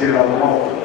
Geraldo.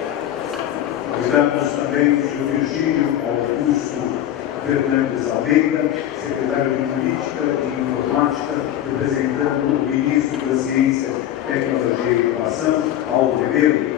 Convidamos também o senhor Virgílio Augusto Fernandes Almeida, secretário de Política e Informática, representando o ministro da Ciência, Tecnologia e Inovação, Aldo Ribeiro.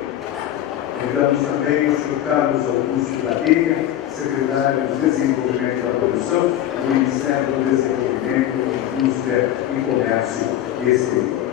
Convidamos também o senhor Carlos Augusto Gadelha, secretário de Desenvolvimento da Produção, do Ministério do Desenvolvimento, Indústria e Comércio Exterior.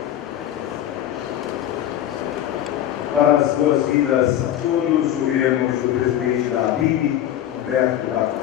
Para as boas-vindas a todos, ouviremos o presidente da ABIB, Humberto Gato.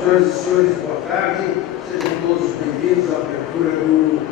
Senhoras e senhores, boa tarde. Sejam todos bem-vindos à abertura do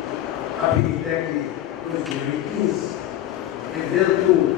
ABITEC 2015, evento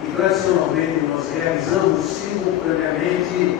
que tradicionalmente nós realizamos simultaneamente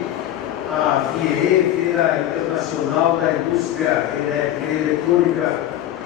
a FIEE, Feira Internacional da Indústria Elétrica, Eletrônica,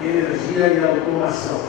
Energia e Automação,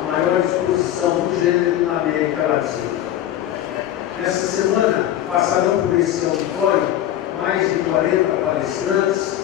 a maior exposição do gênero na América Latina. Nesta semana passarão por esse auditório mais de 40 palestrantes,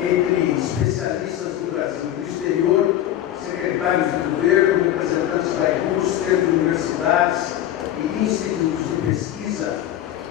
entre especialistas do Brasil e do exterior, secretários de governo, representantes da indústria, de universidades e institutos de pesquisa,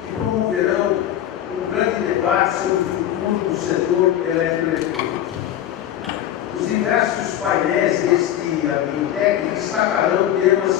que promoverão um grande debate sobre o futuro do setor eletroeletrônico. Os diversos painéis deste ABITEC destacarão temas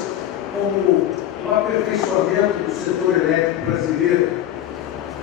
como o aperfeiçoamento do setor elétrico brasileiro,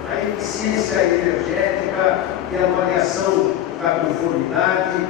a eficiência energética e a avaliação da conformidade,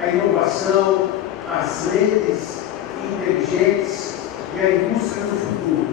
a inovação, as redes inteligentes e a indústria do futuro.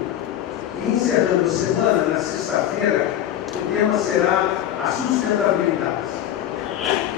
E encerrando a semana, na sexta-feira, o tema será a sustentabilidade.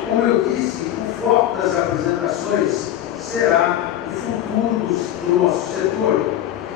Como eu disse, o foco das apresentações será o futuro do nosso setor.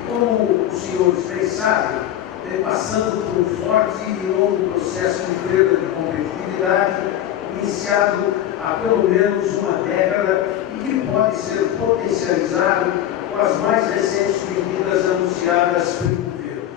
Como os senhores bem sabem, vem passando por um forte e longo processo de perda de competitividade, iniciado há pelo menos uma década e que pode ser potencializado com as mais recentes medidas anunciadas pelo governo.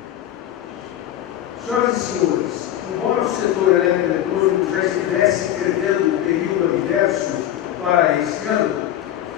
Senhoras e senhores, embora o setor eletroeletrônico já estivesse perdendo o período adverso para este ano,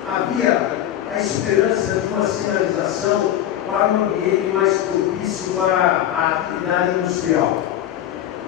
havia a esperança de uma sinalização para um ambiente mais propício para a atividade industrial.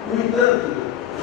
No entanto,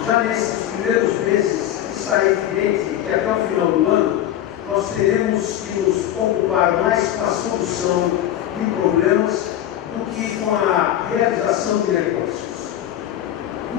já nesses primeiros meses está evidente que até o final do ano nós teremos que nos ocupar mais com a solução de problemas do que com a realização de negócios.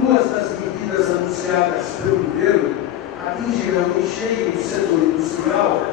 Duas das medidas anunciadas pelo governo atingirão em cheio o setor industrial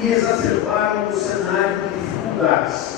e exacerbaram o cenário de dificuldades.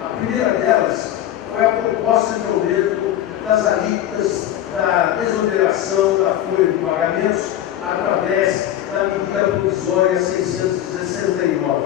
A primeira delas foi a proposta de aumento das alíquotas da desoneração da folha de pagamentos através da medida provisória 669.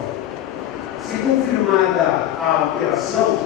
Se confirmada a alteração,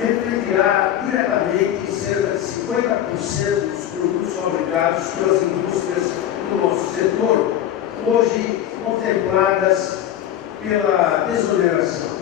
refletirá diretamente em cerca de 50% dos produtos fabricados pelas indústrias do nosso setor, hoje contempladas pela desoneração.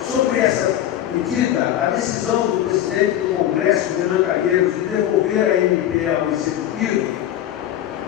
Sobre essa medida, a decisão do presidente do Congresso, Renan Calheiros, de devolver a MP ao Executivo,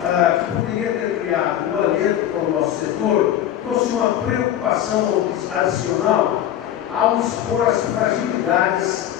que poderia ter criado um alento para o nosso setor, trouxe uma preocupação adicional ao expor as fragilidades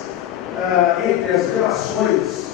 entre as relações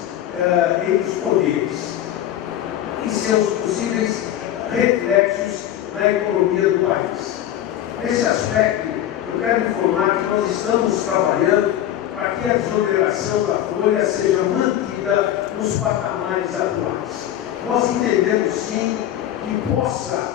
entre os poderes e seus possíveis reflexos na economia do país. Nesse aspecto, eu quero informar que nós estamos trabalhando para que a desoneração da folha seja mantida nos patamares atuais. Nós entendemos, sim, que possa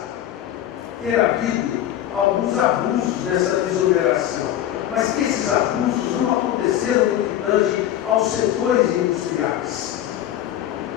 ter havido alguns abusos nessa desoneração, mas que esses abusos não aconteceram no que tange aos setores industriais.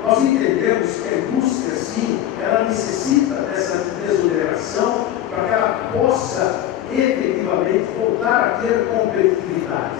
Nós entendemos que a indústria, sim, ela necessita dessa desoneração para que ela possa efetivamente voltar a ter competitividade.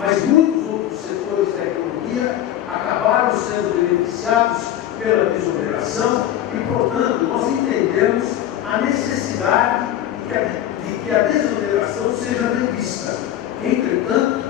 Mas muitos outros setores da economia acabaram sendo beneficiados pela desoneração e, portanto, nós entendemos a necessidade de que a desoneração seja revista. Entretanto,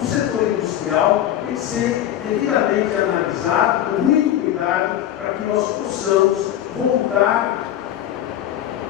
o setor industrial tem que ser devidamente analisado, com muito cuidado, para que nós possamos voltar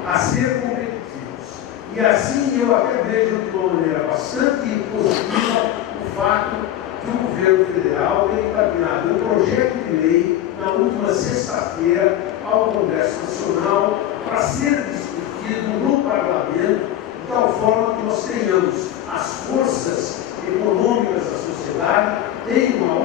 a ser competitivos. E assim eu até vejo de uma maneira bastante positiva o fato que o governo federal tem encaminhado um projeto de lei na última sexta-feira ao Congresso Nacional para ser discutido no Parlamento, de tal forma que nós tenhamos as forças econômicas da sociedade tenham uma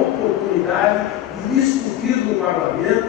oportunidade de discutir no Parlamento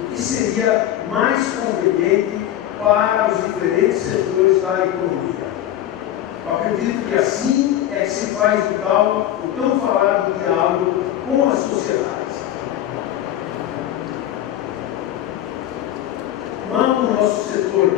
o que seria mais conveniente para os diferentes setores da economia. Eu acredito que assim é que se faz o tão falado diálogo com as sociedades. Quando o nosso setor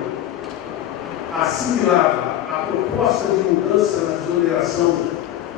assimilava a proposta de mudança na desoneração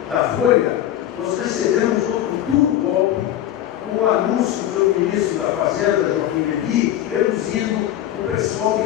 da folha, nós recebemos outro duro golpe com o anúncio do ministro da Fazenda, Joaquim Levy, reduzindo o percentual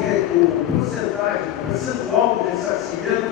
de ressarcimento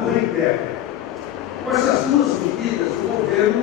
do reintegro. Com essas duas medidas, o governo,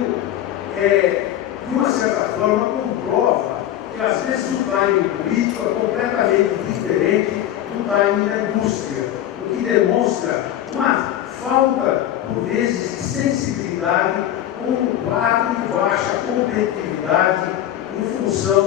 de uma certa forma, comprova que às vezes o timing político é completamente diferente do timing da indústria, o que demonstra uma falta, por vezes, de sensibilidade com um quadro de baixa competitividade em função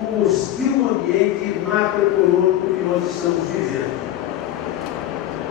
do hostil ambiente macroeconômico que nós estamos vivendo.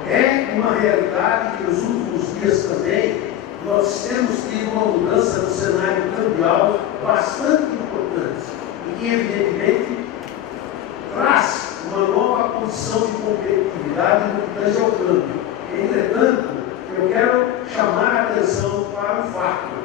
É uma realidade que nos últimos dias também nós temos tido uma mudança no cenário cambial bastante importante e que, evidentemente, traz uma nova condição de competitividade no que tange ao câmbio. Entretanto, eu quero chamar a atenção para o fato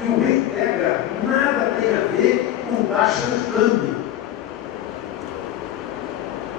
que o Reintegra nada tem a ver com taxa de câmbio.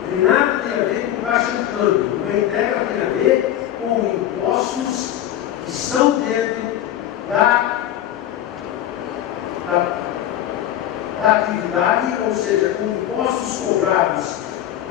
Ele nada tem a ver com taxa de câmbio. O Reintegra tem a ver com impostos que estão dentro da atividade, ou seja, com impostos cobrados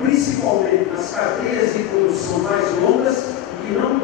principalmente nas cadeias de produção mais longas que não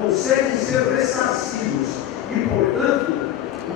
conseguem ser ressarcidos. E, portanto,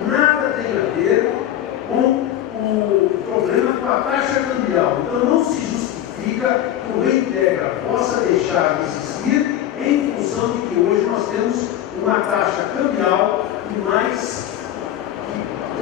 nada tem a ver com o problema com a taxa cambial. Então, não se justifica que o Reintegra possa deixar de existir em função de que hoje nós temos uma taxa cambial que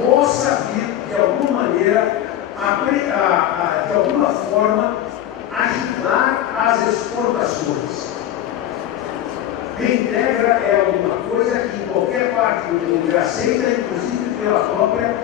possa vir, de alguma maneira, de alguma forma, ajudar as exportações. Reintegra é alguma coisa que em qualquer parte do mundo é aceita, inclusive pela própria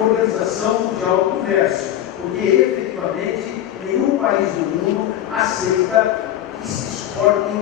Organização Mundial do Comércio, porque efetivamente nenhum país do mundo aceita que se exportem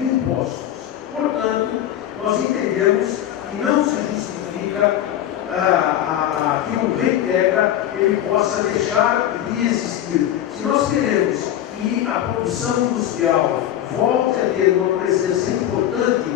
impostos. Portanto, nós entendemos que não se justifica que o Reintegra ele possa deixar de existir. Se nós queremos que a produção industrial volte a ter uma presença importante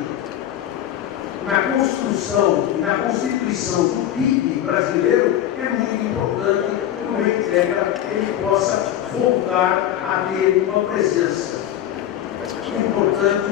na construção e na constituição do PIB brasileiro, é muito importante que o Reintegra ele possa voltar a ter uma presença importante,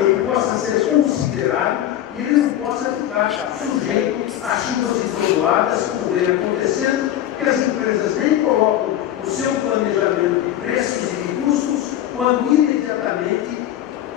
ele possa ser considerado e ele não possa ficar sujeito a chuvas e trovoadas, como vem acontecendo, que as empresas nem colocam o seu planejamento de preços e de custos, quando imediatamente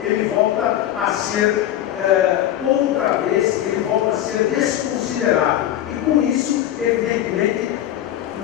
ele volta a ser, outra vez, ele volta a ser desconsiderado. E com isso, evidentemente,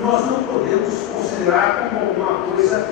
nós não podemos considerar como alguma coisa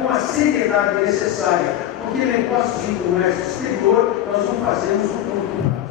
com a seriedade necessária, porque negócios de comércio exterior nós não fazemos no curto prazo.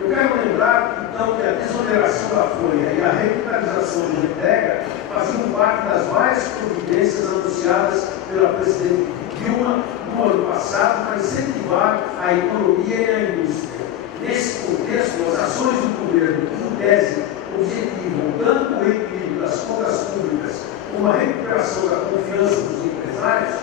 Eu quero lembrar, então, que a desoneração da folha e a revitalização do Reintegra faziam parte das várias providências anunciadas pela presidente Dilma no ano passado para incentivar a economia e a indústria. Nesse contexto, as ações do governo, em tese, objetivam tanto o equilíbrio das contas públicas como a recuperação da confiança dos empresários,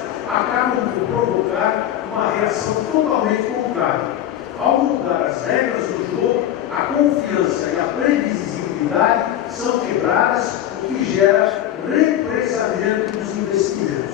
acabam por provocar uma reação totalmente contrária. Ao mudar as regras do jogo, a confiança e a previsibilidade são quebradas, o que gera represamento dos investimentos.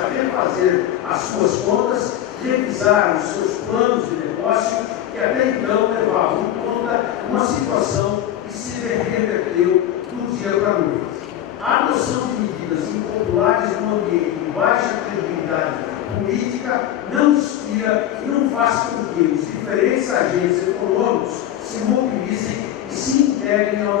fazer as suas contas, revisar os seus planos de negócio que até então levavam em conta uma situação que se reverteu do dia para a noite. A adoção de medidas impopulares num ambiente de baixa credibilidade política não inspira e não faz com que os diferentes agentes econômicos se mobilizem e se integrem ao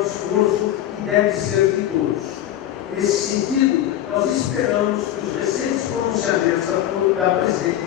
esforço que deve ser de todos. Nesse sentido, nós esperamos que os recentes pronunciamentos da presidente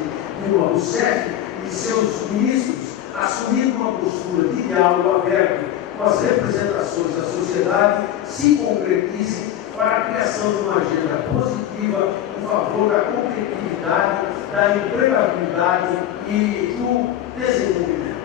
Dilma Rousseff e de seus ministros, assumindo uma postura de diálogo aberto com as representações da sociedade, se concretizem para a criação de uma agenda positiva em favor da competitividade, da empregabilidade e do desenvolvimento.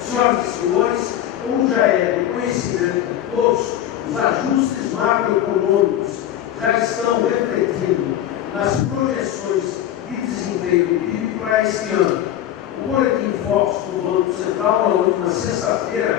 Senhoras e senhores, como já é do conhecimento de todos, os ajustes macroeconômicos já estão refletindo nas projeções de desempenho do PIB para este ano. O Boletim Focus do Banco Central, na última sexta-feira,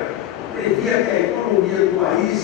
previa que a economia do país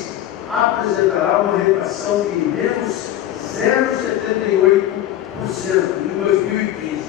apresentará uma retração de menos 0,78% em 2015.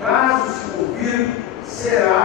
Caso se confirme, será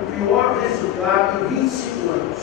o pior resultado em 25 anos.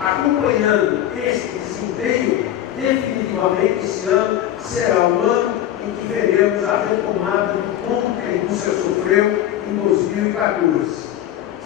Acompanhando este desempenho, definitivamente esse ano será o ano em que veremos a retomada do tombo que a indústria sofreu em 2014.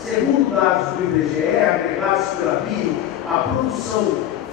Segundo dados do IBGE, agregados pela BIO, a produção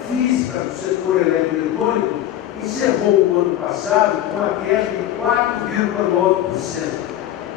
física do setor eletroeletrônico encerrou o ano passado com a queda de 4,9%.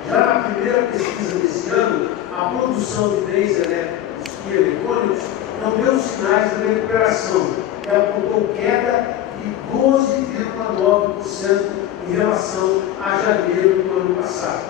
Já na primeira pesquisa desse ano, a produção de bens elétricos e eletrônicos não deu sinais de recuperação e apontou queda de 12,9% em relação a janeiro do ano passado.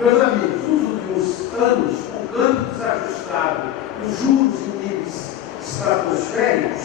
Meus amigos, nos últimos anos, o câmbio desajustado, os juros em níveis estratosféricos,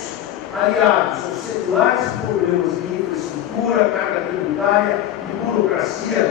aliados aos seculares problemas de infraestrutura, carga tributária e burocracia,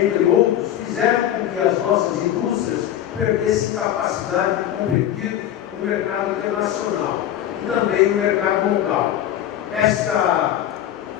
entre outros, fizeram com que as nossas indústrias perdessem capacidade de competir no mercado internacional e também no mercado local. Esta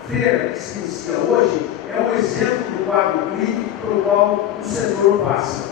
feira que se inicia hoje é um exemplo do quadro clínico pelo qual o setor passa.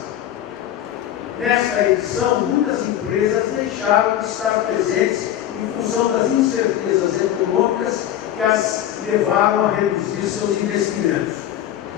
Nesta edição, muitas empresas deixaram de estar presentes em função das incertezas econômicas que as levaram a reduzir seus investimentos.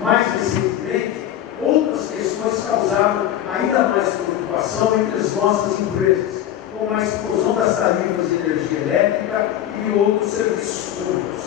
Mais recentemente, outras questões causaram ainda mais preocupação entre as nossas empresas, como a explosão das tarifas de energia elétrica e outros serviços públicos.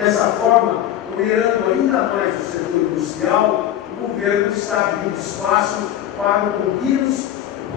Dessa forma, onerando ainda mais o setor industrial, o governo está abrindo espaço para um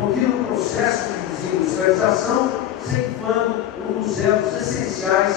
contínuo processo de desindustrialização, ceifando um dos elos essenciais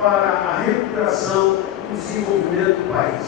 para a recuperação e o desenvolvimento do país.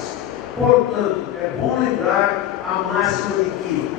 Portanto, é bom lembrar a máxima de que,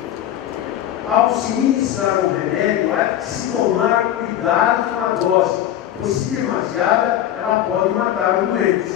ao se ministrar um remédio, há que se tomar cuidado com a dose, pois se demasiada, ela pode matar o doente.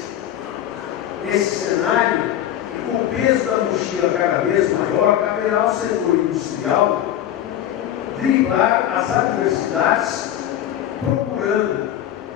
Nesse cenário, e com o peso da mochila cada vez maior, caberá ao setor industrial driblar as adversidades, procurando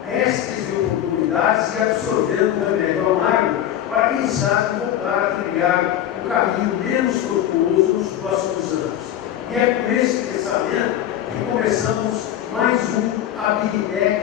restos de oportunidades e absorvendo o remédio amargo para, quem sabe, voltar a trilhar o caminho menos tortuoso nos próximos anos. E é com esse pensamento que começamos mais um Habilitec,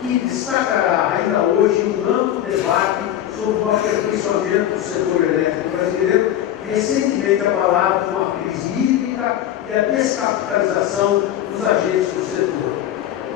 que destacará ainda hoje um amplo debate sobre o aperfeiçoamento do setor elétrico brasileiro, recentemente abalado por uma crise hídrica e a descapitalização dos agentes do setor.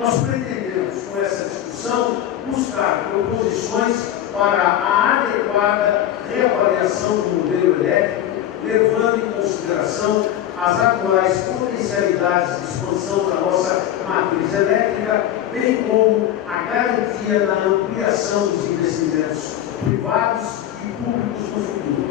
Nós pretendemos, com essa discussão, buscar proposições para a adequada reavaliação do modelo elétrico, levando em consideração as atuais potencialidades de expansão da nossa matriz elétrica, bem como a garantia da ampliação dos investimentos privados e públicos no futuro.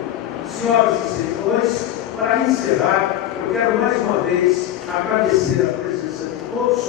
Senhoras e senhores, para encerrar, eu quero mais uma vez agradecer a presença de todos e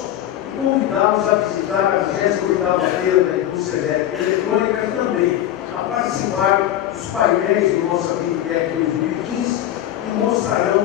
convidá-los a visitar a 28ª Feira da Indústria Elétrica e Eletrônica e também a participar dos painéis do nosso Habilitec 2015, que mostrarão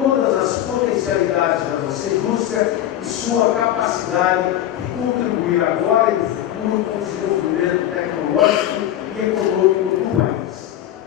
todas as potencialidades da nossa indústria e sua capacidade de contribuir agora e no futuro com o desenvolvimento tecnológico e econômico do país.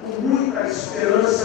Com muita esperança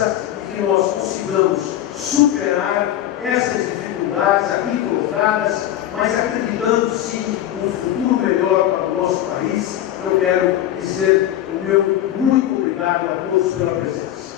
todos pela presença.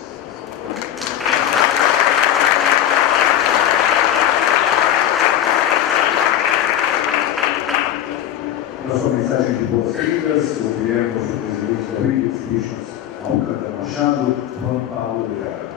Na sua mensagem de boas-vindas, ouviremos o presidente da League of Nations, Alcântara Machado, Juan Paulo Oliveira.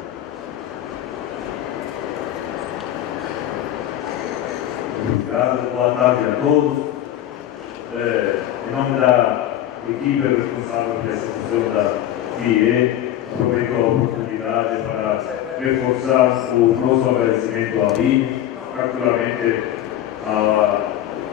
Obrigado, boa tarde a todos. Em nome da equipe responsável pela execução da FIE, aproveito a oportunidade para reforçar o nosso agradecimento à BIM, particularmente a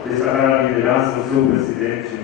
destacar a liderança do seu presidente,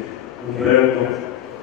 Humberto,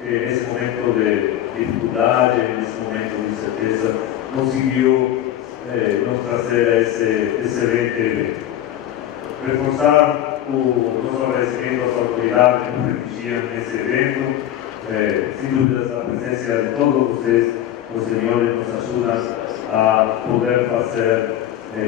que nesse momento de dificuldade, nesse momento de incerteza, conseguiu nos trazer esse excelente evento. Reforçar o nosso agradecimento às autoridades que nos prestigiam nesse evento, sem dúvidas a presença de todos vocês, os senhores, nos ajudam a poder fazer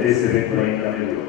esse evento ainda melhor.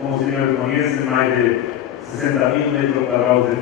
Como os senhores conhecem, mais de 60.000 metros quadrados de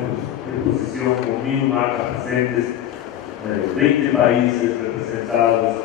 exposição, com 1.000 marcas presentes, 20 países representados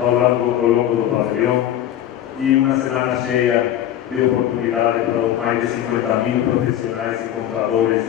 ao longo do pavilhão e uma semana cheia de oportunidade para mais de 50.000 profissionais e compradores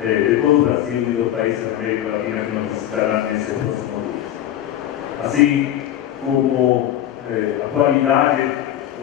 de todo o Brasil e dos países da América Latina que nos visitarão nesse próximo dia. Assim como a qualidade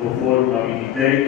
do Fórum da Minitec,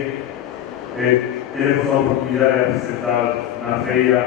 teremos a oportunidade de apresentar na feira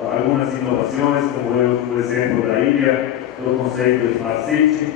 algumas inovações, como é o exemplo da ilha, do conceito de Smart City,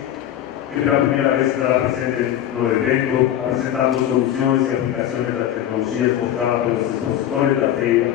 que pela primeira vez estará presente no evento, apresentando soluções e aplicações das tecnologias mostradas pelos expositores da feira,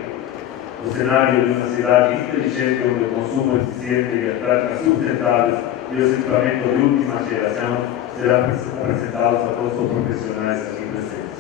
o cenário de uma cidade inteligente onde o consumo eficiente e as práticas sustentáveis e os equipamentos de última geração serão apresentados a todos os profissionais aqui presentes.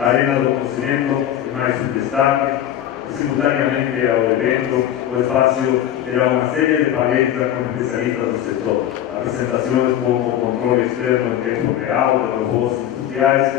A Arena do Conhecimento é mais um destaque. Simultaneamente ao evento, o espaço terá uma série de palestras com especialistas do setor, apresentações como o controle externo em tempo real de robôs industriais,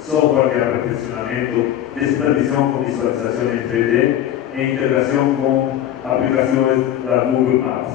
software de aperfeiçoamento, supervisão com visualização em 3D e integração com aplicações da Google Maps,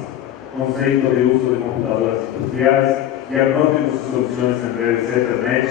conceito de uso de computadoras industriais, diagnósticos e soluções em redes de internet,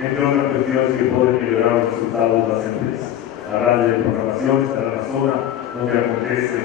entre outras questões que podem melhorar os resultados das empresas. A rádio de programação estará na zona onde acontece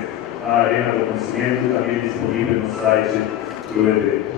a Arena do Conhecimento, também disponível no site do evento.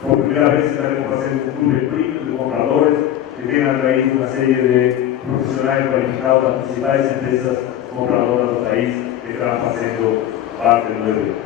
Por primeira vez estaremos fazendo um clube premium de compradores que tem atraído uma série de profissionais qualificados das principais empresas compradoras do país que estarão fazendo parte do evento.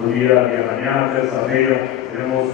No dia de amanhã, terça-feira, teremos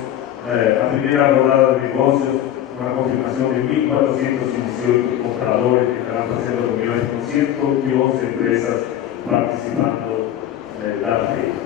a primeira rodada de negócios, uma confirmação de 1.418 compradores que estarão fazendo reuniões com 111 empresas participando da feira.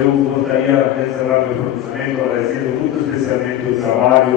Eu gostaria de encerrar meu pronunciamento agradecendo muito especialmente o trabalho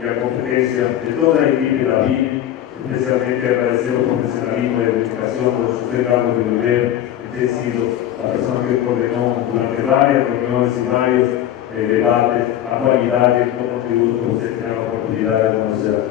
e a competência de toda a equipe da BIM, especialmente agradecer o profissionalismo e a dedicação do José Carlos de Oliveira, que tem sido a pessoa que coordenou durante várias reuniões e vários debates a qualidade do conteúdo que você tem a oportunidade de conhecer.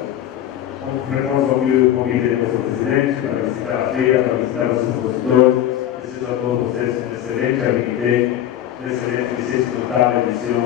Reforço o convite do nosso presidente para visitar a feira, para visitar os expositores. Desejo a todos vocês uma excelente habilidade, uma excelente 28ª edição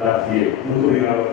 da FIE. Muito obrigado.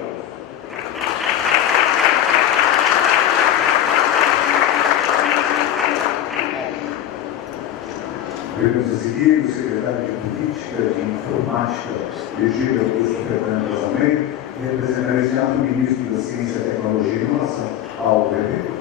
Podemos a seguir o secretário de Política e Informática, Virgílio Augusto Fernandes Almeida, e representará esse ato o ministro da Ciência, Tecnologia e Inovação, Paulo Ribeiro.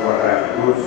Boa tarde a todos.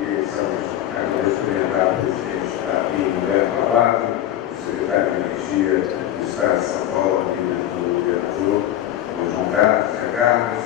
E estamos agora experimentando o presidente da BIM, Humberto Lavado, o secretário de Energia do Estado de São Paulo, aqui do governador, o João Carlos, Zé Carlos,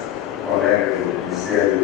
colega do Ministério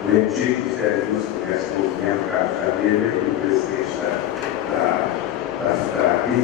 do antigo Ministério da Indústria, Comércio e Desenvolvimento, Carlos Cadeira, e o presidente da BIM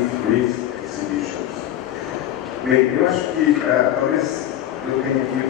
Exhibitions. Bem, eu acho que talvez eu tenha aqui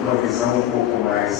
uma visão um pouco mais,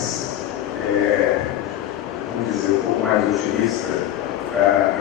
vamos dizer, um pouco mais otimista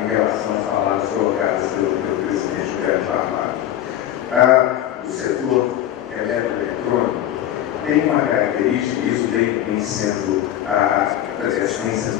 em relação às palavras colocadas pelo presidente Humberto Lavado. O setor eletroeletrônico tem uma característica, e isso vem sendo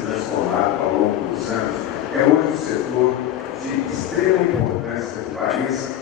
transformado ao longo dos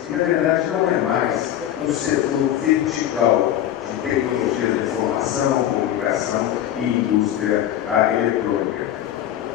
e, na verdade, não é mais um setor vertical de tecnologia de informação, comunicação e indústria eletrônica.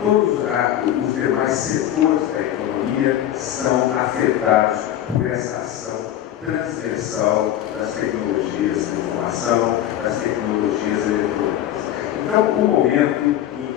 Todos os demais setores da economia são afetados por essa ação transversal das tecnologias de informação, das tecnologias eletrônicas. Então, o momento em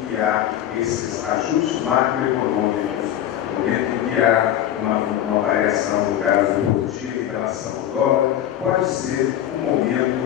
que há esses ajustes macroeconômicos, o momento em que há uma variação no caso positivo em relação ao dólar, pode ser um momento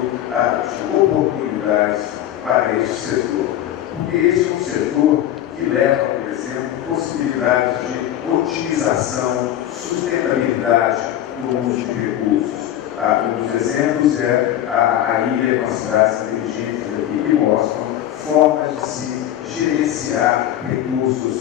de oportunidades para este setor. Porque este é um setor que leva, por exemplo, possibilidades de otimização, sustentabilidade no uso de recursos. Um dos exemplos é a ilha com as cidades inteligentes aqui, que mostram formas de se gerenciar recursos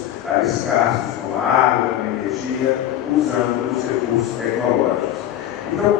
escassos, como a água, a energia, usando os recursos tecnológicos. Então,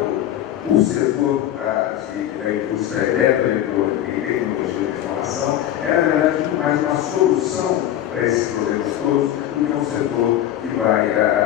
o setor da indústria eletroeletrônica e tecnologia de informação é, na verdade, muito mais uma solução para esses problemas todos do que um setor que vai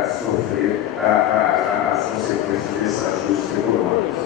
sofrer as consequências desses ajustes econômicos.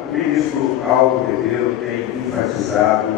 O ministro Aldo Rebelo tem enfatizado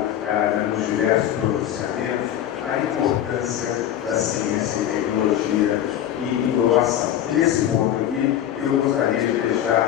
nos diversos pronunciamentos a importância da ciência e tecnologia e inovação. Nesse ponto aqui, eu gostaria de deixar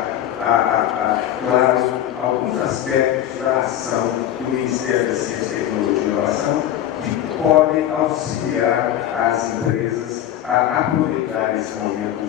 claro alguns aspectos da ação do Ministério da Ciência, Tecnologia e Inovação que podem auxiliar as empresas a aproveitar esse momento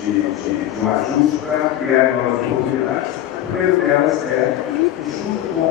de um ajuste para criar novas oportunidades. O primeiro delas é, junto com o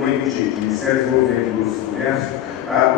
MDI, Ministério do Desenvolvimento e Indústria e Comércio,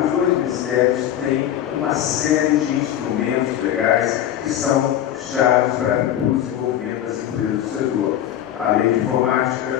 os dois ministérios têm uma série de instrumentos legais que são chaves para o desenvolvimento das empresas do setor. A Lei de Informática,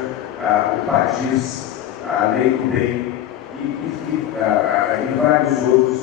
o PADIS, a Lei do Bem e vários outros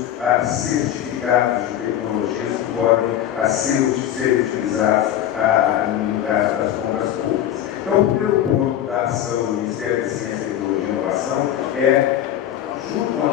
certificados de tecnologias que podem ser utilizados nas compras públicas. Então, o primeiro ponto da ação do Ministério da Ciência, Tecnologia e Inovação é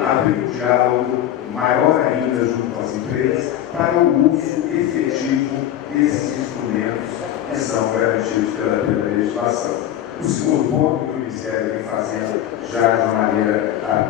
abrir um diálogo maior ainda junto com as empresas para o uso efetivo desses instrumentos que são garantidos pela legislação. O segundo ponto que o Ministério vem fazendo já de uma maneira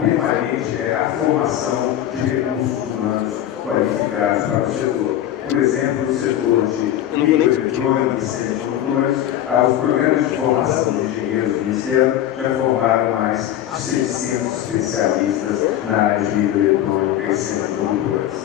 permanente é a formação de recursos humanos qualificados para o setor. Por exemplo, no setor de microeletrônica e semicondutores, os programas de formação de engenheiros do Ministério já formaram mais de 600 especialistas na área de microeletrônica e semicondutores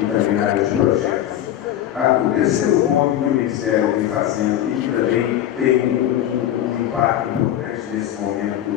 e também na área de projetos. O terceiro ponto que o Ministério vem fazendo e que também tem um impacto importante nesse momento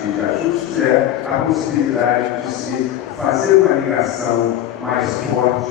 de ajustes é a possibilidade de se fazer uma ligação mais forte,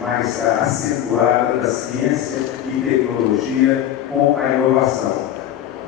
mais acentuada da ciência e tecnologia com a inovação.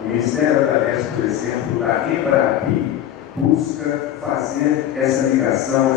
O Ministério, através, por exemplo, da Embrapi, busca fazer essa ligação,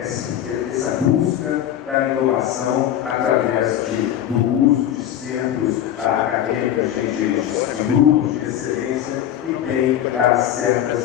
essa busca da inovação através do uso de centros acadêmicos, de grupos de excelência que têm certos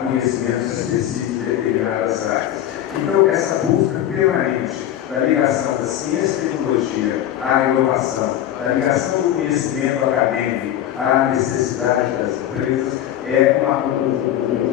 conhecimentos específicos de determinadas áreas. Então, essa busca permanente da ligação da ciência e tecnologia à inovação, da ligação do conhecimento acadêmico à necessidade das empresas, é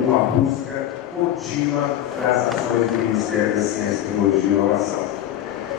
uma busca contínua das ações do Ministério da Ciência, Tecnologia e Inovação.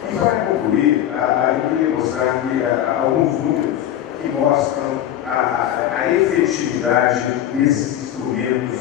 E para concluir, eu queria mostrar aqui alguns números que mostram a efetividade desses instrumentos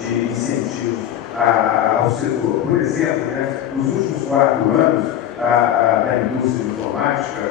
de incentivos ao setor. Por exemplo, nos últimos 4 anos da indústria de informática,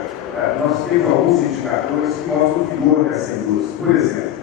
nós temos alguns indicadores que mostram o vigor dessa indústria. Por exemplo,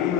em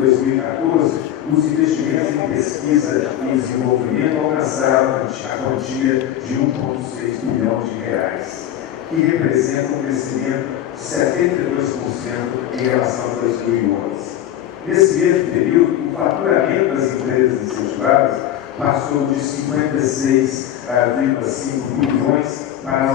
2014, os investimentos em pesquisa e desenvolvimento alcançaram a quantia de 1,6 bilhão de reais, que representa um crescimento de 72% em relação a 2011. Nesse mesmo período, o faturamento das empresas incentivadas passou de 56,5 bilhões para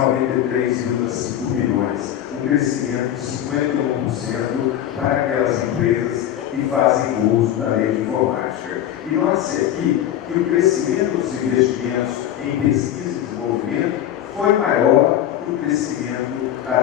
93,5 bilhões, um crescimento de 51% para aquelas empresas que fazem uso da lei de informática. E note-se aqui que o crescimento dos investimentos em pesquisa e desenvolvimento foi maior do do crescimento,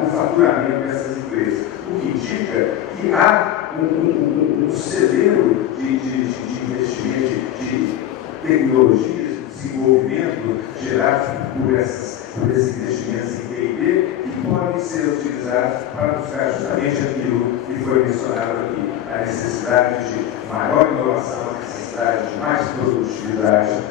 do faturamento dessas empresas. O que indica que há um celeiro de investimento, de tecnologias, de desenvolvimento gerado por esses investimentos em P&D que podem ser utilizados para buscar justamente aquilo que foi mencionado aqui, a necessidade de maior inovação, a necessidade de mais produtividade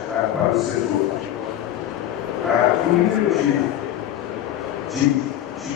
para o setor. O número de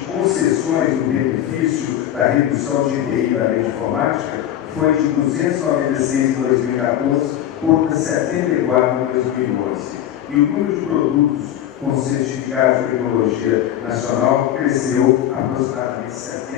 concessões do benefício da redução de IPI da rede informática foi de 296 em 2014 contra 74 em 2011. E o número de produtos com certificado de tecnologia nacional cresceu aproximadamente 70%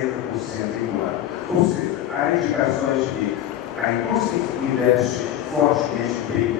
em um ano. Ou seja, há indicações de que a indústria investe fortemente em P&D.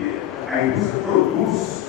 A indústria produz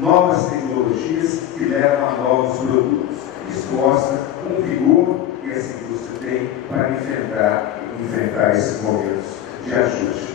novas tecnologias que levam a novos produtos. Isso mostra um vigor que essa indústria tem para enfrentar esses momentos de ajuste.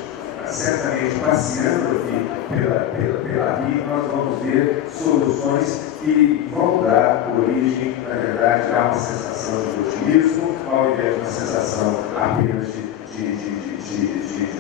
Certamente, passeando aqui pela RI, nós vamos ver soluções que vão dar origem, na verdade, a uma sensação de otimismo, ao invés de uma sensação apenas de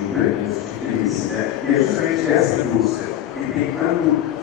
um percurso de crise. Né? E é justamente essa indústria que tentando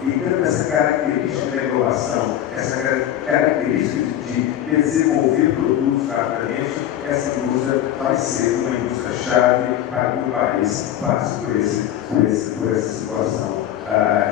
essa característica da inovação, essa característica de desenvolver produtos rapidamente, essa indústria vai ser uma indústria-chave para que o país passe por essa situação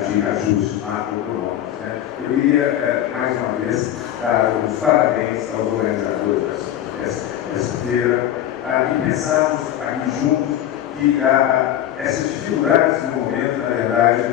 de ajustes macroeconômicos. Né? Eu queria, mais uma vez, dar os parabéns aos organizadores dessa feira e pensarmos aqui juntos que essas dificuldades no momento, na verdade,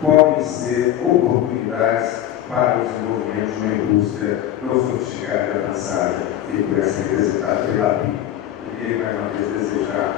podem ser oportunidades para o desenvolvimento de uma indústria tão sofisticada e avançada que por essa representada pela BIM. Eu queria mais uma vez desejar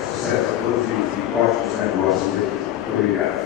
sucesso a todos e ótimos negócios. Muito obrigado.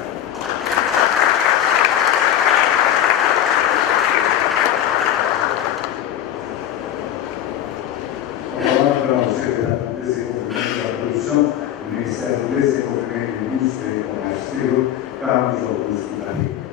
A palavra ao secretário do Desenvolvimento da Produção do Ministério do Desenvolvimento, Indústria e Comércio Exterior, Carlos Augusto da Rica.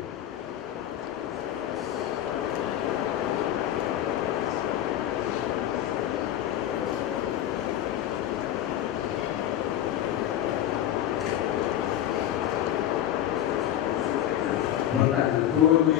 Boa tarde a todos.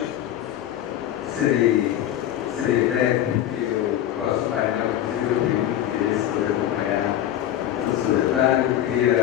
Serei breve, porque o próximo painel, inclusive, eu tenho muito interesse em poder acompanhar o seu detalhe. Eu queria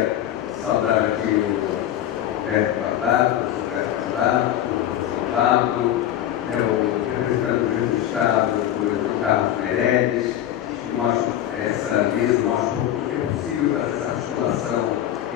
saudar aqui o Roberto Barbato, o Roberto Barbato, o Pablo, o representante do Rio do Estado, o Carlos Meirelles, que mostra essa mesa, mostra o que é possível fazer essa articulação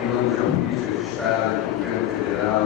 em nome da política de Estado, do governo federal,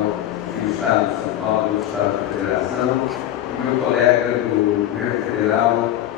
do Estado de São Paulo, do Estado da Federação, e meu colega do governo federal,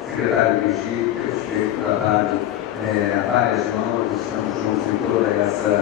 secretário Vigílio, que eu feito trabalho a várias mãos, estamos juntos em toda essa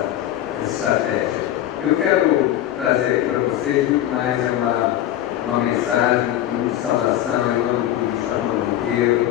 estratégia. Eu quero trazer aqui para vocês muito mais uma mensagem de saudação em nome do ministro Armando Monteiro.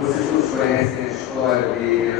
Vocês todos conhecem a história dele,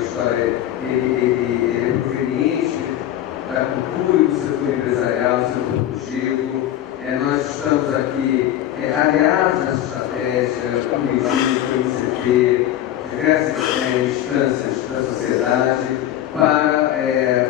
ele é proveniente da cultura e do setor empresarial, do setor produtivo. Nós estamos aqui aliados nessa estratégia, com o Vigílio, com o ICT, diversas instâncias da sociedade, para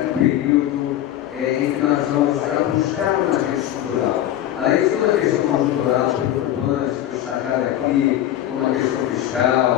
um período em que nós vamos buscar uma agenda estrutural. Além de toda a questão conjuntural preocupante, que eu destacar aqui, como a questão fiscal,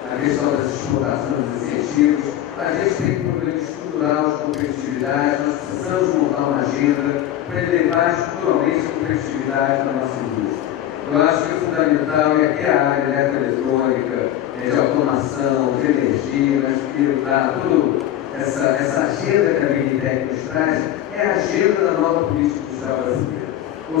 a questão das exportações dos incentivos, a gente tem um problema estrutural de competitividade, nós precisamos montar uma agenda para elevar estruturalmente a competitividade da nossa indústria. Eu acho que é fundamental, e aqui a área eletroeletrônica, de automação, de energia, nós queremos dar toda essa agenda que a BNTEC nos traz, é a agenda da nova política industrial brasileira. Ou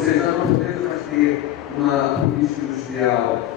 seja, nós não podemos mais ter uma política industrial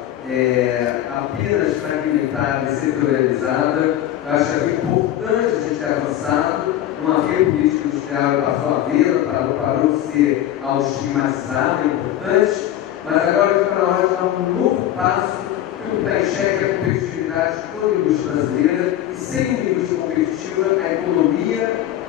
apenas fragmentada e setorializada. Eu acho que é importante a gente ter avançado, não havia política industrial, passou a haver, parou de ser algo estigmatizado, é importante, mas agora está na hora de dar um novo passo que está em xeque a competitividade de toda a indústria brasileira, e sem uma indústria competitiva, a economia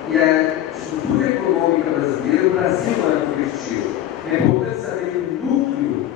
e a estrutura econômica brasileira, o Brasil não é competitivo. É importante saber que o núcleo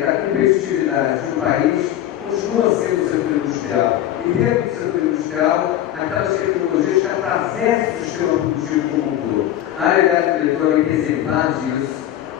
da competitividade de um país continua sendo o setor industrial. E dentro do setor industrial, aquelas tecnologias que atravessam o sistema produtivo como um todo. A área eletrônica é exemplar disso.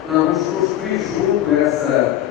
Nós vamos construir junto essa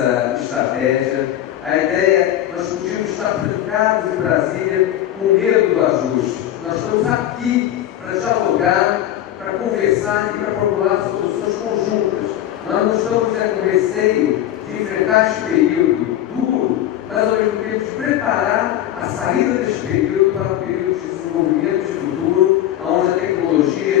estratégia. A ideia, nós podíamos estar trancados em Brasília com medo do ajuste. Nós estamos aqui para dialogar, para conversar e para formular soluções conjuntas. Nós não estamos com receio de enfrentar este período duro, mas ao mesmo tempo de preparar a saída deste período para um período de desenvolvimento de futuro, onde a tecnologia, a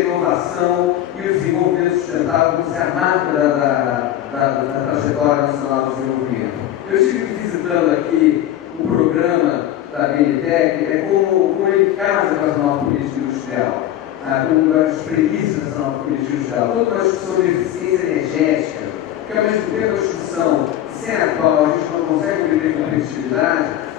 inovação e o desenvolvimento sustentável vão ser a marca da trajetória nacional de desenvolvimento. Eu estive visitando aqui o programa da BNTEC, como ele casa com a nova política industrial, com as premissas da nova política industrial, toda uma discussão de eficiência energética, que ao mesmo tempo é uma discussão sem a qual a gente não consegue viver com competitividade,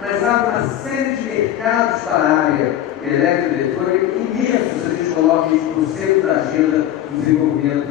mas há uma série de mercados para a área eletroeletrônica imensos se a gente coloca isso no centro da agenda do desenvolvimento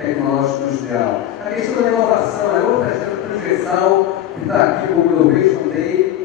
tecnológico industrial. A questão da inovação é outra agenda transversal que está aqui, como eu vejo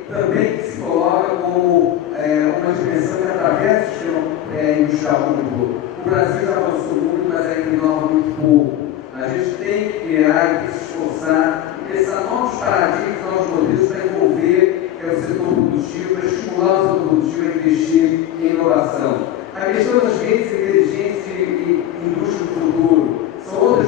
também que se coloca como uma dimensão que atravessa o sistema industrial como um todo. O Brasil já avançou muito, mas ainda inova muito pouco. A gente tem que criar, tem que se esforçar, e pensar novos paradigmas, novos modelos para envolver o setor produtivo, para estimular o setor produtivo a investir em inovação. A questão das redes inteligentes e indústria do futuro são outras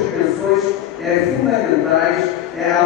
dimensões fundamentais,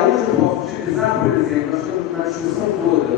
onde eu posso utilizar, por exemplo, nós estamos na discussão toda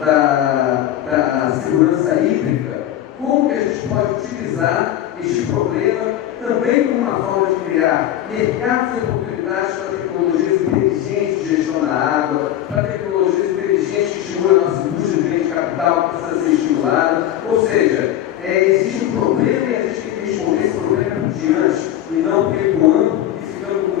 da segurança hídrica, como que a gente pode utilizar este problema também como uma forma de criar mercados e oportunidades para tecnologias inteligentes de gestão da água, para tecnologias inteligentes que estimulam a nossa indústria de bem de capital, que precisa ser estimulada. Ou seja, existe um problema e a gente tem que responder esse problema por diante, e não recuando e ficando com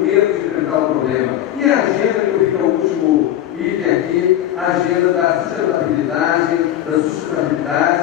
medo de enfrentar o problema. E a agenda, que eu vi que é o último item aqui, a agenda da sustentabilidade,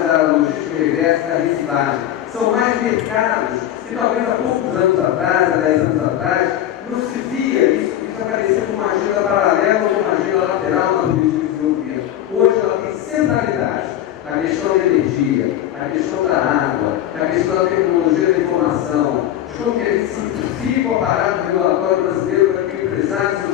da logística reversa, da reciclagem. São mais mercados que talvez há poucos anos atrás, há 10 anos atrás, não se via isso aparecer como uma agenda paralela ou uma agenda lateral na política de desenvolvimento. Hoje ela tem centralidade. A questão da energia, a questão da água, a questão da tecnologia da informação, de como que a gente simplifica o aparato regulatório brasileiro para que o empresário e o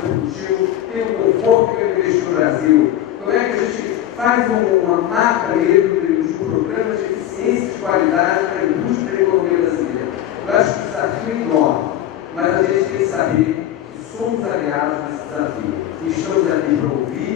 produtivo tenham o conforto que ele investiu no Brasil. Como é que a gente faz uma marca mesmo de programas de eficiência e de qualidade para a indústria e a economia brasileira. Eu acho que o desafio é enorme, mas a gente tem que saber que somos aliados nesse desafio. E estamos aqui para ouvir,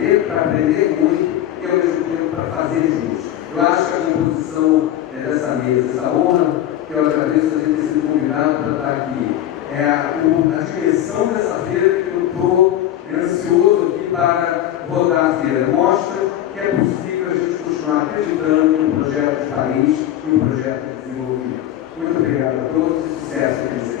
para aprender muito e ao mesmo tempo para fazer juntos. Eu acho que a composição dessa mesa, essa honra que eu agradeço a gente ter sido convidado para estar aqui, a dimensão dessa feira que eu estou ansioso aqui para rodar a feira. Mostra que é possível a gente continuar acreditando no projeto de país e no projeto de desenvolvimento. Muito obrigado a todos e sucesso aqui no centro.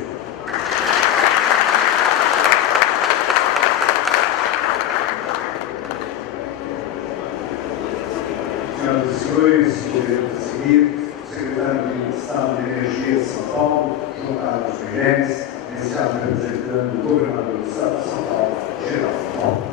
Senhoras e senhores, podemos seguir o secretário de Estado de Energia de São Paulo, João Carlos Meirelles, iniciado representando o governador do Estado de São Paulo, Geraldo Alckmin.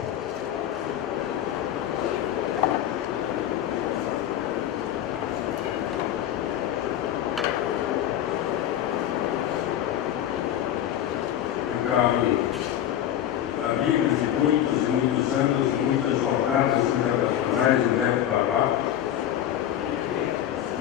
Amigos de muitos e muitos anos, muitas jornadas internacionais de Neto Babá,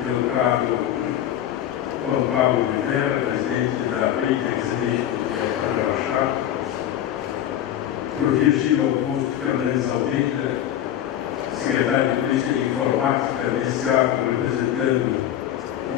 meu caro Juan Paulo Oliveira, presidente da Peitex de Araxá, por Virgílio Augusto Fernandes Almeida, secretário de Política de Informática desse ato, representando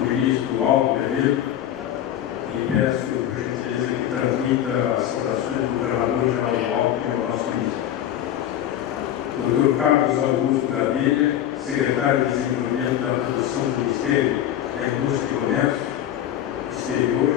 o ministro Aldo Pereira, e peço, por gentileza, que transmita as saudações do governador Geraldo Alckmin ao nosso ministro. O Dr. Carlos Augusto Gadelha, secretário de Desenvolvimento da Produção do Ministério da Indústria e Comércio Exterior,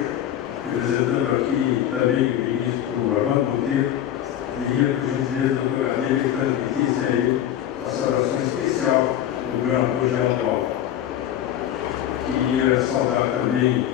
representando aqui também o ministro Armando Monteiro, queria, por gentileza, Dr. Gadelha, que transmitisse a ele a saudação especial do governador Geraldo Alckmin. Queria saudar também,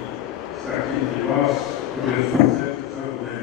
está aqui entre nós, o professor José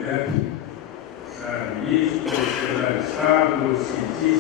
Neto, ministro, secretário de Estado, cientista,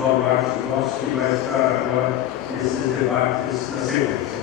baluartes nossos que vai estar agora nesses debates na sequência.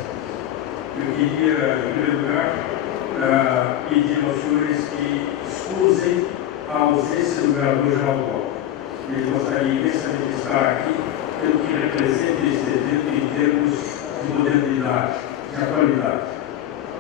Eu queria, em primeiro lugar, pedir aos senhores que excusem a ausência do vereador Geraldo Costa. Ele gostaria imensamente de estar aqui, pelo que representa esse evento em termos de modernidade, de atualidade.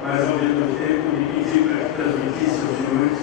Mas, ao mesmo tempo, me pedi para que transmitisse aos senhores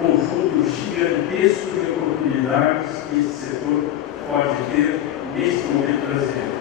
um conjunto gigantesco de oportunidades que esse setor pode ter neste momento brasileiro.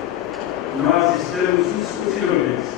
Nós estamos, indiscutivelmente,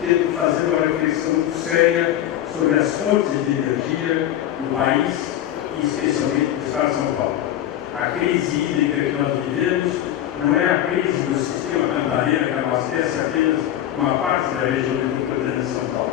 tendo que fazer uma reflexão muito séria sobre as fontes de energia do país e, especialmente, do Estado de São Paulo. A crise hídrica que nós vivemos não é a crise do sistema Cantareira que abastece apenas uma parte da região metropolitana de São Paulo.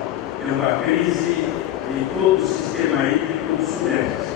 É uma crise em todo o sistema hídrico do Sudeste.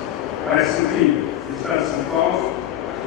Parece incrível. No Estado de São Paulo,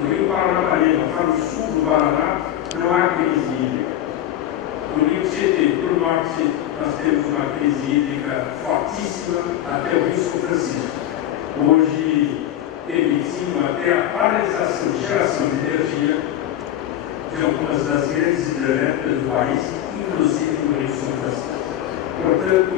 no Rio Paranapanema, para o sul do Paraná, não há crise hídrica. No Rio Tietê, para o norte, nós temos uma crise hídrica fortíssima até o Rio São Francisco. Hoje, permitindo até a paralisação de geração de energia de algumas das grandes hidrelétricas do país, inclusive no Rio São Francisco. Portanto,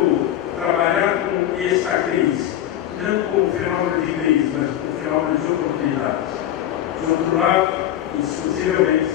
trabalhar com esta crise, não como fenômeno de crise, mas como fenômeno de oportunidades. De outro lado, indiscutivelmente,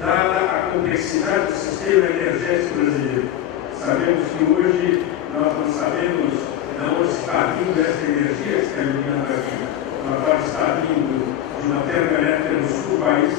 dada a complexidade do sistema energético brasileiro, sabemos que hoje nós não sabemos de onde está vindo essa energia que está iluminando aqui. Ela pode estar vindo de uma termoelétrica no sul do país,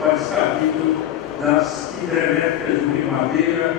pode estar vindo das hidrelétricas do Rio Madeira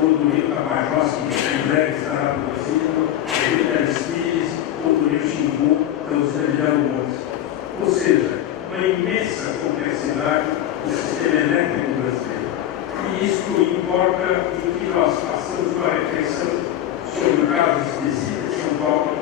ou do Rio Tapajós, que em breve estará produzindo, do Rio Pires ou do Rio Xingu, pelos Rio Montes. Ou seja, uma imensa complexidade do sistema elétrico brasileiro. E isso importa em que nós façamos uma reflexão sobre o caso específico de São Paulo,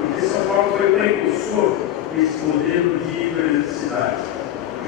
porque São Paulo foi precursor desse modelo de hidroeletricidade.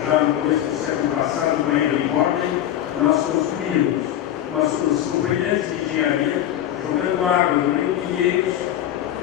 Já no começo do século passado, no Henry Morgan, nós construímos uma solução brilhante de engenharia, jogando água no Rio Pinheiros,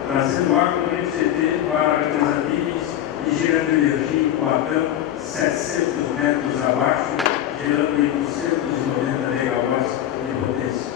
trazendo água do Rio Tietê para Campinas e gerando energia em Coatão, 700 metros abaixo, gerando 890 megawatts de potência.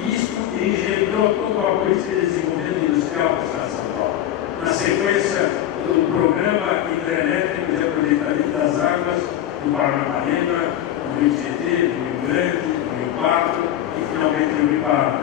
E isso engendrou toda uma política de desenvolvimento industrial do Estado de São Paulo. Na sequência do programa hidrelétrico de aproveitamento das águas do Paranapanema, do Rio Tietê, do Rio Grande, do Rio Pardo e finalmente do Rio Paraná.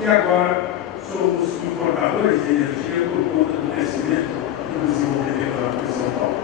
E agora somos importadores de energia por conta do crescimento e do desenvolvimento de São Paulo.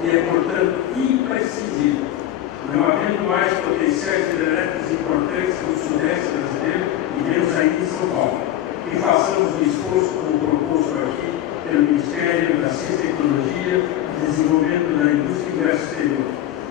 E é, portanto, imprescindível, não havendo mais potenciais hidrelétricos importantes no Sudeste brasileiro e menos ainda em São Paulo, que façamos um esforço, como proposto aqui pelo Ministério da Ciência e Tecnologia e Desenvolvimento da Indústria e Comércio Exterior,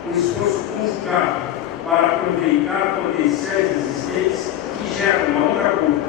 um esforço conjugado para aproveitar potenciais existentes que geram uma outra coisa,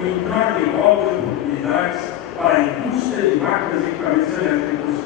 um enorme rol de oportunidades para a indústria de máquinas e equipamentos elétricos,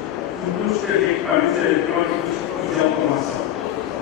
indústria de equipamentos eletrônicos e de automação.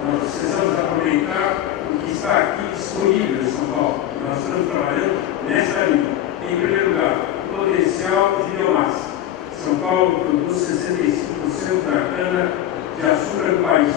Nós precisamos aproveitar o que está aqui disponível em São Paulo. Nós estamos trabalhando nessa linha. Em primeiro lugar, potencial de biomassa. São Paulo produz 65% da cana de açúcar do país,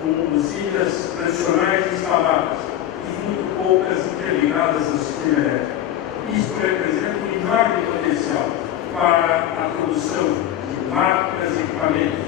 com usinas tradicionais instaladas e muito poucas interligadas ao sistema elétrico. Isso representa um enorme potencial para a produção de máquinas e equipamentos,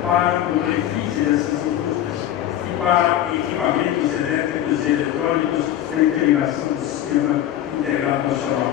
para o benefício dessas indústrias e para equipamentos elétricos e eletrônicos com interligação do sistema integrado nacional.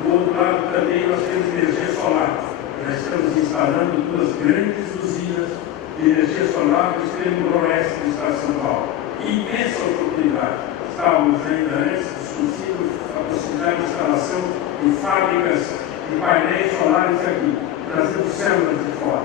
Do outro lado, também nós temos energia solar. Já estamos instalando duas grandes usinas de energia solar no extremo noroeste do Estado de São Paulo. Imensa oportunidade. Estávamos ainda antes discutindo a possibilidade de instalação de fábricas de painéis solares aqui, trazendo células de fora.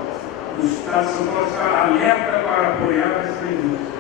O Estado de São Paulo está alerta para apoiar essa indústria.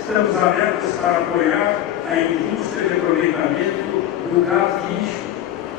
Estamos alertas para apoiar a indústria de aproveitamento do gás de lixo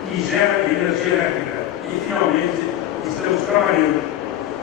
que gera energia elétrica. E, finalmente, estamos trabalhando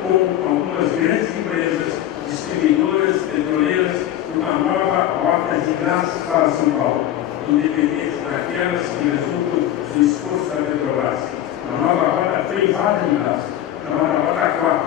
com algumas grandes empresas distribuidoras petroleiras uma nova rota de gás para São Paulo, independente daquelas que resultam do esforço da Petrobras. Uma nova rota privada de gás, uma nova rota 4,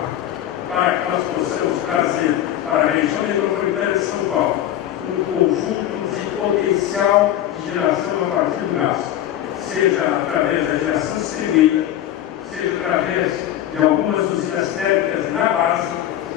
para que nós possamos trazer para a região metropolitana seja através da geração distribuída, seja através de algumas usinas térmicas na base,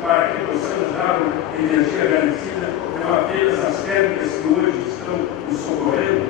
para que possamos dar energia garantida, não apenas as térmicas que hoje estão nos socorrendo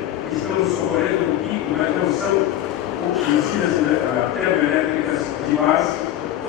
no pico, mas não são usinas termoelétricas de base,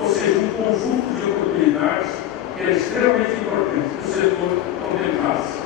ou seja, um conjunto de oportunidades que é extremamente importante que o setor contemplasse.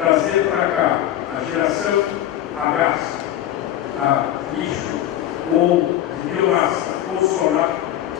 Trazer para cá a geração a gás, a lixo, ou de biomassa, ou solar,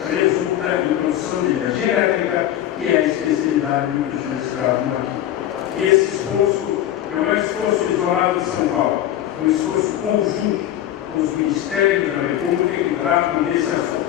resulta em produção de energia elétrica, que é a especialidade do que magistrado aqui. Esse esforço não é um esforço isolado de São Paulo, é um esforço conjunto com os ministérios da República que tratam desse assunto.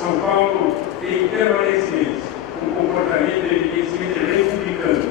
São Paulo tem permanentemente um comportamento evidentemente republicano.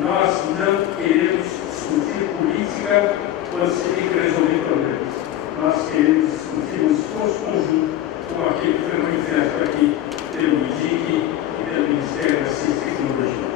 Nós não queremos discutir política quando se tem que resolver problemas. Nós queremos discutir um esforço conjunto com aquilo que foi manifesto aqui pelo MIDIC e pelo Ministério da Ciência e Tecnologia.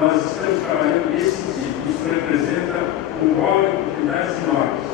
Nós estamos trabalhando nesse sentido. Isso representa um rol de oportunidades enormes.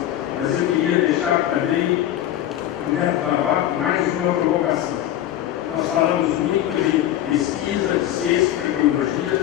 Mas eu queria deixar também mais uma provocação. Nós falamos muito de pesquisa, de ciência e tecnologia.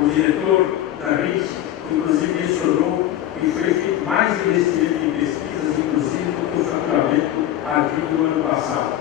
O diretor da RIT, inclusive, mencionou que foi feito mais investimento em pesquisas, inclusive, do que o faturamento aqui do ano passado.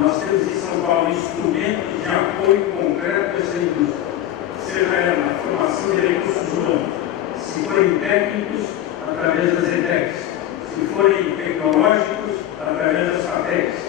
Nós temos em São Paulo instrumentos de apoio concreto a essa indústria, seja ela na formação de recursos humanos, se forem técnicos, através das ETECs, se forem tecnológicos, através das FATECs,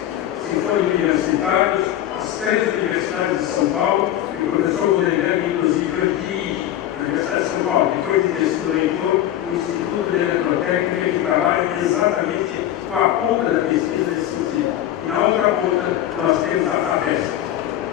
se forem universitários, as 3 universidades de São Paulo, e o professor Rodrigues, inclusive, dirige a Universidade de São Paulo, depois de ter sido reitor, o Instituto de Eletrotécnica, que trabalha exatamente com a ponta da pesquisa nesse sentido. E na outra ponta, nós temos a FAPESP,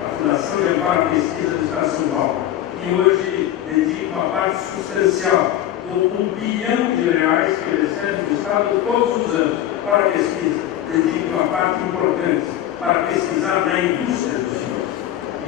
a Fundação de Amparo à Pesquisa do Estado de São Paulo, que hoje dedica uma parte substancial, com R$1 bilhão que ele recebe do Estado todos os anos para a pesquisa, dedica uma parte importante para pesquisar na indústria do senhor,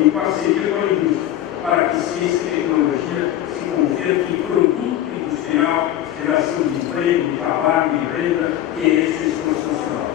em parceria com a indústria, para que ciência e tecnologia se convertam em produto industrial, geração de emprego, de trabalho, de renda, que é esse o esforço nacional.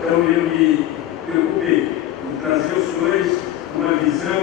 Então eu me preocupei em trazer aos senhores uma visão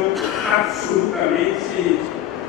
absolutamente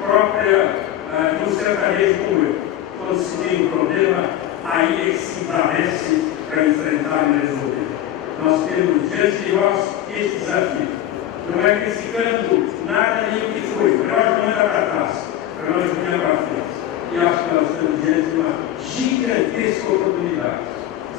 própria de um sertanejo como eu. Quando se tem um problema, aí é que se establece para enfrentar e resolver. Nós temos diante de nós esse desafio. Não é criticando nada nem o que foi. Melhor não anda para trás, para nós olhar para frente. E acho que nós estamos diante de uma gigantesca oportunidade.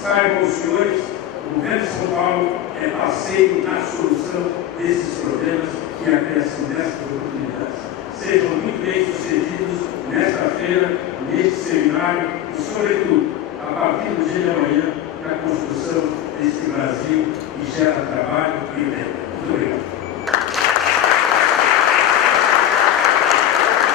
Saibam os senhores, o governo de São Paulo é parceiro na solução desses problemas e a criação dessas oportunidades. Sejam muito bem sucedidos nesta feira, neste seminário e, sobretudo, a partir do dia de amanhã, na construção deste Brasil que gera trabalho e renda. Muito obrigado.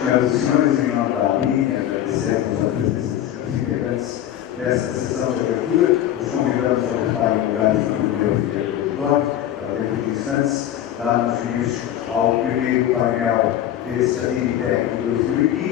Senhoras e senhores, em nome da ABIN, agradecemos a presença dos integrantes desta sessão de abertura. Os convidamos a ocupar em lugares do primeiro auditório, para dentro de instantes, darmos início ao primeiro painel deste ABIN Tech 2015.